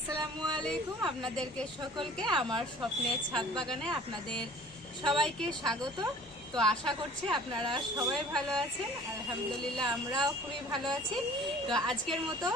আসসালামু আলাইকুম, আপনাদেরকে সকলকে আমার স্বপ্নের ছাদ বাগানে আপনাদের সবাইকে স্বাগত। তো আশা করছি আপনারা সবাই ভালো আছেন। আলহামদুলিল্লাহ আমরাও খুবই ভালো আছি। তো আজকের মতো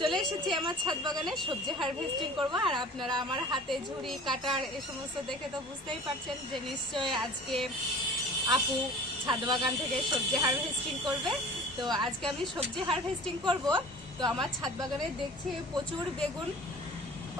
চলে এসেছি আমার ছাদ বাগানে সবজি হারভেস্টিং করব। আর আপনারা আমার হাতে ঝুড়ি কাটার এ সমস্ত দেখে তো বুঝতেই পারছেন যে নিশ্চয়ই আজকে আপু ছাদ বাগান থেকে সবজি হারভেস্টিং করবে। তো আজকে আমি সবজি হারভেস্টিং করব। তো আমার ছাদ বাগানে দেখছি প্রচুর বেগুন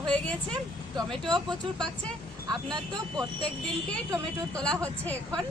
হয়ে গেছে, টমেটো প্রচুর পাকছে। আপনার তো প্রত্যেক দিনকেই টমেটো তোলা হচ্ছে, এখন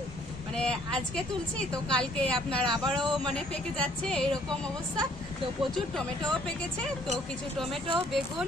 মানে আজকে তুলছি তো কালকে আপনার আবারও পেকে যাচ্ছে, এইরকম অবস্থা। তো প্রচুর টমেটোও পেকেছে। তো কিছু টমেটো, বেগুন,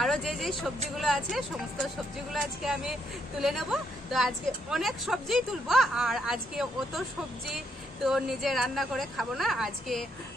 আরও যে সবজিগুলো আছে সমস্ত সবজিগুলো আজকে আমি তুলে নেব। তো আজকে অনেক সবজিই তুলবো। আর আজকে অত সবজি তো নিজে রান্না করে খাবো না। আজকে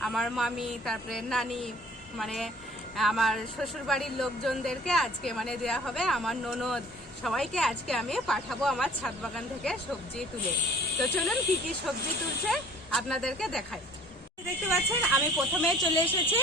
আমার মামি, তারপরে নানি, আমার শ্বশুর বাড়ির লোকজনদেরকে আজকে দেওয়া হবে, আমার ননদ, সবাইকে আজকে আমি পাঠাবো আমার ছাদ বাগান থেকে সবজি তুলে। তো চলুন কি কি সবজি তুলছে আপনাদেরকে দেখাই। দেখতে পাচ্ছেন আমি প্রথমে চলে এসেছি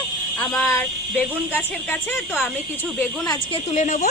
আমার বেগুন গাছের কাছে। তো আমি কিছু বেগুন আজকে তুলে নেব।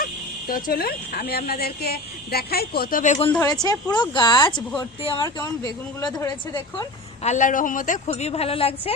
তো চলুন আমি আপনাদেরকে দেখাই কত বেগুন ধরেছে। পুরো গাছ ভর্তি আমার কেমন বেগুনগুলো ধরেছে দেখুন, আল্লাহর রহমতে খুবই ভালো লাগছে।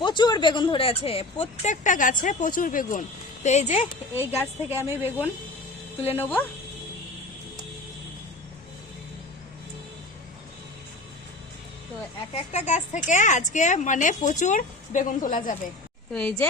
প্রচুর বেগুন ধরে আছে, প্রত্যেকটা গাছে প্রচুর বেগুন। তো এই যে এই গাছ থেকে আমি বেগুন তুলে নেব। তো এক একটা গাছ থেকে আজকে প্রচুর বেগুন তোলা যাবে। তো এই যে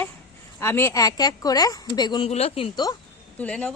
আমি এক এক করে বেগুনগুলো কিন্তু তুলে নেব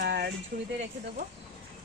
আর ঝুড়িতে রেখে দেবো।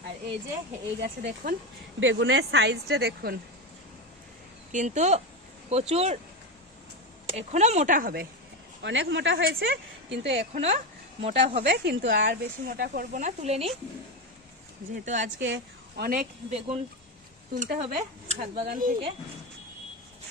আর এই যে এই গাছে দেখুন বেগুনের সাইজটা দেখুন, কিন্তু প্রচুর, এখনো মোটা হবে, অনেক মোটা হয়েছে কিন্তু এখনো মোটা হবে, কিন্তু আর বেশি মোটা করব না, তুলে নিই যেহেতু আজকে অনেক বেগুন তুলতে হবে ছাদ বাগান থেকে।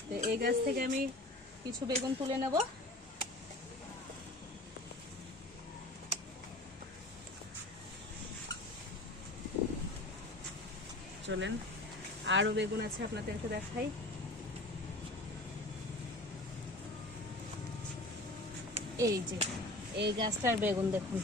তো এই গাছ থেকে আমি কিছু বেগুন তুলে নেব। চলেন আরো বেগুন আছে আপনাদেরকে দেখাই। এই যে এই গাছটার বেগুন দেখুন,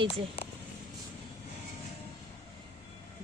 এই যে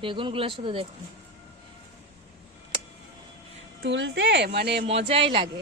বেগুনগুলো শুধু দেখুন, তুলতে মজাই লাগে।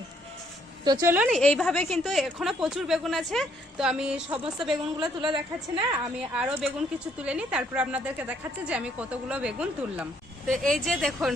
তো চলুন এইভাবে, কিন্তু এখনো প্রচুর বেগুন আছে। তো আমি সমস্ত বেগুনগুলো তুলে দেখাচ্ছি না, আমি আরো বেগুন কিছু তুলে নিই, তারপর আপনাদেরকে দেখাচ্ছি যে আমি কতগুলো বেগুন তুললাম। তো এই যে দেখুন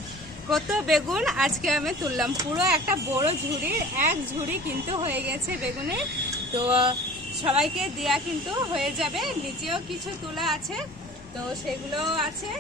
কত বেগুন আজকে আমি তুললাম, পুরো একটা বড় ঝুড়ির এক ঝুড়ি কিন্তু হয়ে গেছে বেগুনের। তো সবাইকে দেয়া কিন্তু হয়ে যাবে, নিচেও কিছু তোলা আছে, তো সেগুলো আছে।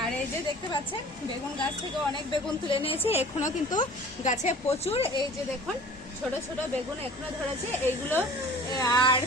আর এই যে দেখতে পাচ্ছেন বেগুন গাছ থেকে অনেক বেগুন তুলে নিয়েছি, এখনো কিন্তু গাছে প্রচুর, এই যে দেখুন ছোট ছোট বেগুন এখনো ধরেছে। এইগুলো আর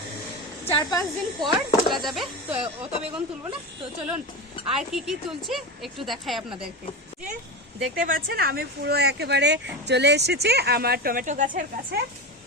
4-5 দিন পর তোলা যাবে, তো অত বেগুন তুলবো না। তো চলুন আর কি কি তুলছি একটু দেখাই আপনাদেরকে। যে দেখতে পাচ্ছেন আমি পুরো একেবারে চলে এসেছি আমার টমেটো গাছের কাছে।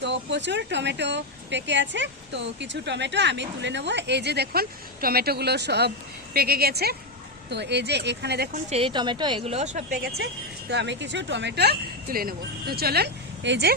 তো প্রচুর টমেটো পেকে আছে, তো কিছু টমেটো আমি তুলে নেব। এই যে দেখুন টমেটোগুলো সব পেকে গেছে। তো এই যে এখানে দেখুন চেরি টমেটো, এগুলো সব পেকেছে। তো আমি কিছু টমেটো তুলে নেব। তো চলুন এই যে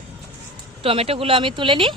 টমেটোগুলো আমি তুলে নিই।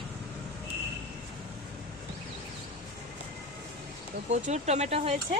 তো প্রচুর টমেটো হয়েছে,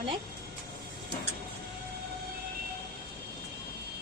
অনেক।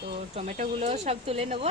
তো টমেটোগুলো সব তুলে নেব।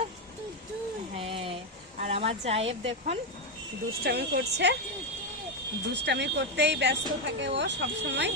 হ্যাঁ, আর আমার জায়েব দেখুন দুষ্টামি করছে, দুষ্টামি করতেই ব্যস্ত থাকে ও সব সময়।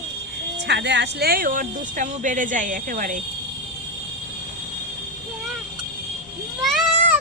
ছাদে আসলেই ওর দুষ্টামি বেড়ে যায় একেবারে।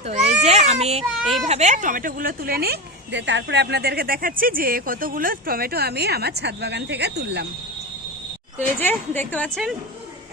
তো এই যে আমি এইভাবে টমেটোগুলো তুলে নিই, তারপরে আপনাদেরকে দেখাচ্ছি যে কতগুলো টমেটো আমি আমার ছাদ বাগান থেকে তুললাম। তো এই যে দেখতে পাচ্ছেন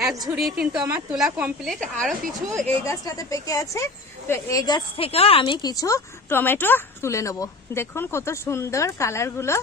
এক ঝুড়ি কিন্তু আমার তোলা কমপ্লিট, আরো কিছু এই গাছটাতে পেকে আছে। তো এই গাছ থেকেও আমি কিছু টমেটো তুলে নেব। দেখুন কত সুন্দর কালারগুলো,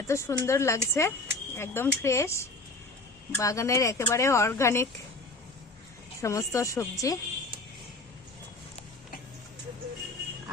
এত সুন্দর লাগছে, একদম ফ্রেশ বাগানের একেবারে অর্গানিক সমস্ত সবজি।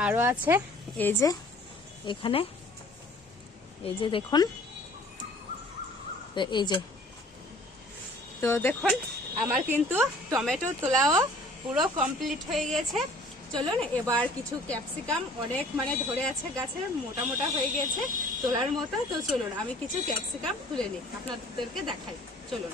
আরো আছে এই যে এখানে, এই যে দেখুন, তো এই যে, তো দেখুন আমার কিন্তু টমেটো তোলাও পুরো কমপ্লিট হয়ে গেছে। চলুন এবার কিছু ক্যাপসিকাম অনেক মানে ধরে আছে গাছে, মোটা মোটা হয়ে গেছে তোলার মতো। তো চলুন আমি কিছু ক্যাপসিকাম তুলে নিই, আপনাদেরকে দেখাই। চলুন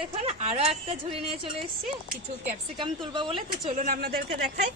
দেখুন আরো একটা ঝুড়ি নিয়ে চলে এসেছি কিছু ক্যাপসিকাম তুলবো বলে। তো চলুন আপনাদেরকে দেখাই।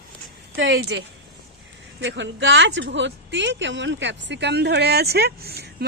তো এই যে দেখুন গাছ ভর্তি কেমন ক্যাপসিকাম ধরে আছে,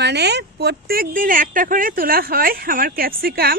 মানে প্রত্যেক দিন একটা করে তোলা হয় আমার ক্যাপসিকাম,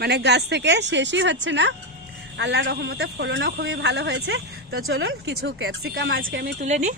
মানে গাছ থেকে শেষই হচ্ছে না। আল্লাহর রহমতে ফলনও খুবই ভালো হয়েছে। তো চলুন কিছু ক্যাপসিকাম আজকে আমি তুলে নিই।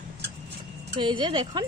এই যে দেখুন,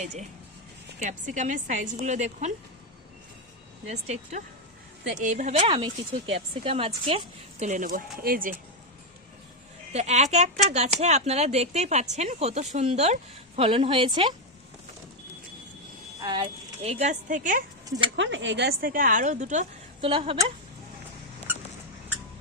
এই যে ক্যাপসিকামের সাইজগুলো দেখুন জাস্ট একটু। তো এইভাবে আমি কিছু ক্যাপসিকাম আজকে তুলে নেব। এই যে তো এক একটা গাছে আপনারা দেখতেই পাচ্ছেন কত সুন্দর ফলন হয়েছে। আর এই গাছ থেকে দেখুন, এই গাছ থেকে আরো দুটো তোলা হবে।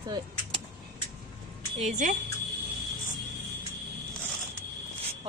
তো এই যে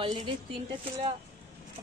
অলরেডি 3টে তোলা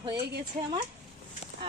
হয়ে গেছে আমার,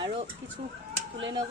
আরো কিছু তুলে নেব।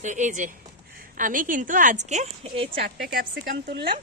তো এই যে আমি কিন্তু আজকে এই 4টে ক্যাপসিকাম তুললাম,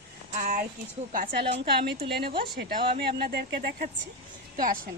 আর কিছু কাঁচা লঙ্কা আমি তুলে নেব, সেটাও আমি আপনাদেরকে দেখাচ্ছি। তো আসেন,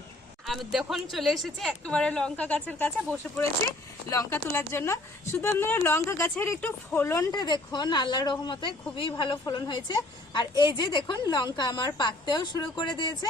আমি দেখুন চলে এসেছি একেবারে লঙ্কা গাছের কাছে, বসে পড়েছি লঙ্কা তোলার জন্য। শুধু আপনারা লঙ্কা গাছের একটু ফলনটা দেখুন, আল্লাহর রহমতে খুবই ভালো ফলন হয়েছে। আর এই যে দেখুন লঙ্কা আমার পাকতেও শুরু করে দিয়েছে।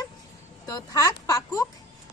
তো থাক পাকুক,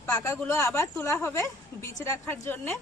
পাকাগুলো আবার তোলা হবে বীজ রাখার জন্যে।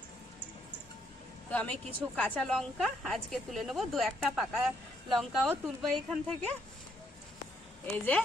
তো আমি কিছু কাঁচা লঙ্কা আজকে তুলে নেবো, 2-1টা পাকা লঙ্কাও তুলবো এখান থেকে। এই যে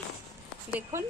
দেখুন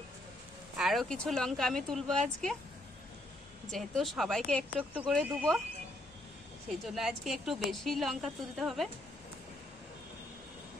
আরো কিছু লঙ্কা আমি তুলবো আজকে, যেহেতু সবাইকে একটু একটু করে দেবো সেই জন্য আজকে একটু বেশি লঙ্কা তুলতে হবে।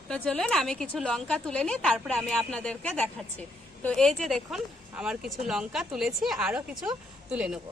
তো চলুন আমি কিছু লঙ্কা তুলে নিই, তারপরে আমি আপনাদেরকে দেখাচ্ছি। তো এই যে দেখুন আমার কিছু লঙ্কা তুলেছি, আরো কিছু তুলে নেব।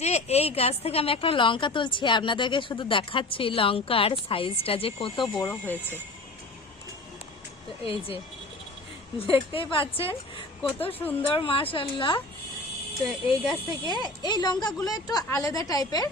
যে এই গাছ থেকে আমি একটা লঙ্কা তুলছি, আপনাদেরকে শুধু দেখাচ্ছি লঙ্কার সাইজটা যে কত বড় হয়েছে। তো এই যে দেখতেই পাচ্ছেন কত সুন্দর, মাশাআল্লাহ। তো এই গাছ থেকে এই লঙ্কাগুলো একটু আলাদা টাইপের,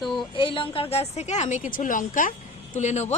তো এই লঙ্কার গাছ থেকে আমি কিছু লঙ্কা তুলে নেব।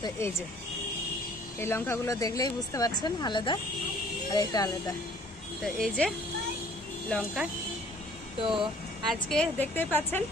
তো এই যে এই লঙ্কাগুলো দেখলেই বুঝতে পারছেন আলাদা, আর এটা আলাদা। তো এই যে লঙ্কা, তো আজকে দেখতেই পাচ্ছেন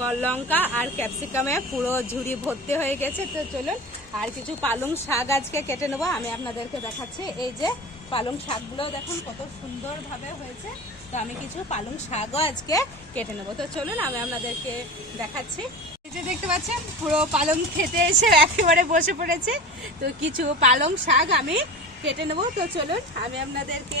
লঙ্কা আর ক্যাপসিকামে পুরো ঝুড়ি ভর্তি হয়ে গেছে। তো চলুন আর কিছু পালং শাক আজকে কেটে নেবো, আমি আপনাদেরকে দেখাচ্ছি। এই যে পালং শাকগুলো দেখুন কত সুন্দরভাবে হয়েছে। তো আমি কিছু পালং শাকও আজকে কেটে নেবো। তো চলুন আমি আপনাদেরকে দেখাচ্ছি। এই যে দেখতে পাচ্ছেন পুরো পালং খেতে এসে একেবারে বসে পড়েছে। তো কিছু পালং শাক আমি কেটে নেবো। তো চলুন আমি আপনাদেরকে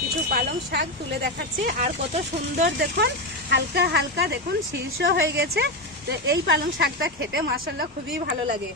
কিছু পালং শাক তুলে দেখাচ্ছি। আর কত সুন্দর দেখুন, হালকা হালকা দেখুন শীর্ষ হয়ে গেছে। তো এই পালং শাকটা খেতে মাশাআল্লাহ খুবই ভালো লাগে।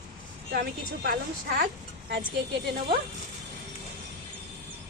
তো আমি কিছু পালং শাক আজকে কেটে নেব।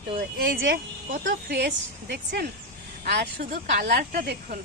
তো এই যে কত ফ্রেশ দেখছেন, আর শুধু কালারটা দেখুন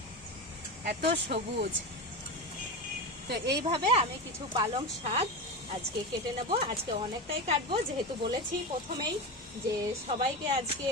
এত সবুজ। তো এইভাবে আমি কিছু পালং শাক আজকে কেটে নেব। আজকে অনেকটাই কাটবো, যেহেতু বলেছি প্রথমেই যে সবাইকে আজকে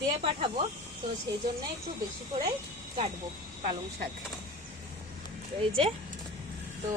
দিয়ে পাঠাবো, তো সেই জন্য একটু বেশি করে কাটবো পালং শাক। তো এই যে, তো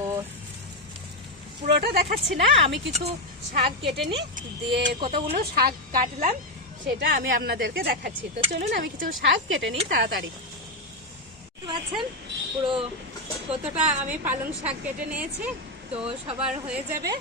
পুরোটা দেখাচ্ছি না, আমি কিছু শাক কেটে নিই, দিয়ে কতগুলো শাক কাটলাম সেটা আমি আপনাদেরকে দেখাচ্ছি। তো চলুন আমি কিছু শাক কেটে নিই তাড়াতাড়ি। দেখতে পাচ্ছেন পুরো কতটা আমি পালং শাক কেটে নিয়েছি, তো সবার হয়ে যাবে।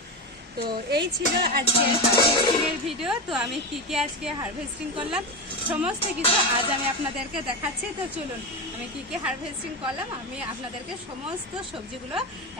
তো এই ছিল আজকে হারভেস্টিংয়ের ভিডিও। তো আমি কি কি আজকে হারভেস্টিং করলাম সমস্ত কিছু আজ আমি আপনাদেরকে দেখাচ্ছি। তো চলুন আমি কি কি হারভেস্টিং করলাম আমি আপনাদেরকে সমস্ত সবজিগুলো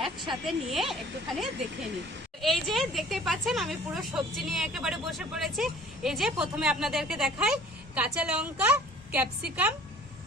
একসাথে নিয়ে একটুখানি দেখে নিই। এই যে দেখতে পাচ্ছেন আমি পুরো সবজি নিয়ে একেবারে বসে পড়েছি। এই যে প্রথমে আপনাদেরকে দেখাই কাঁচা লঙ্কা, ক্যাপসিকাম,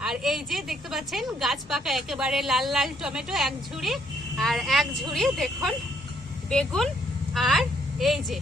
আর এই যে দেখতে পাচ্ছেন গাছ পাকা একেবারে লাল লাল টমেটো 1 ঝুড়ি, আর 1 ঝুড়ি দেখুন বেগুন, আর এই যে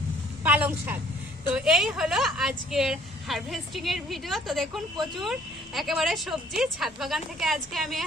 পালং শাক। তো এই হলো আজকের হারভেস্টিং এর ভিডিও। তো দেখুন প্রচুর একেবারে সবজি ছাদ বাগান থেকে আজকে আমি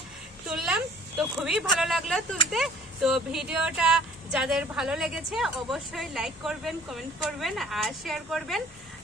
তুললাম। তো খুবই ভালো লাগলো তুলতে। তো ভিডিওটা যাদের ভালো লেগেছে অবশ্যই লাইক করবেন, কমেন্ট করবেন আর শেয়ার করবেন।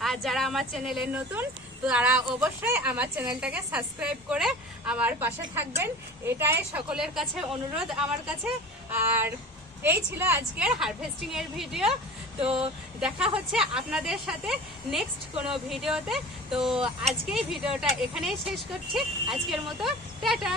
আর যারা আমার চ্যানেলে নতুন তারা অবশ্যই আমার চ্যানেলটাকে সাবস্ক্রাইব করে আমার পাশে থাকবেন, এটাই সকলের কাছে অনুরোধ আমার কাছে। আর এই ছিল আজকের হারভেস্টিং এর ভিডিও। তো দেখা হচ্ছে আপনাদের সাথে নেক্সট কোনো ভিডিওতে। তো আজকেই ভিডিওটা এখানেই শেষ করছি, আজকের মতো টাটা।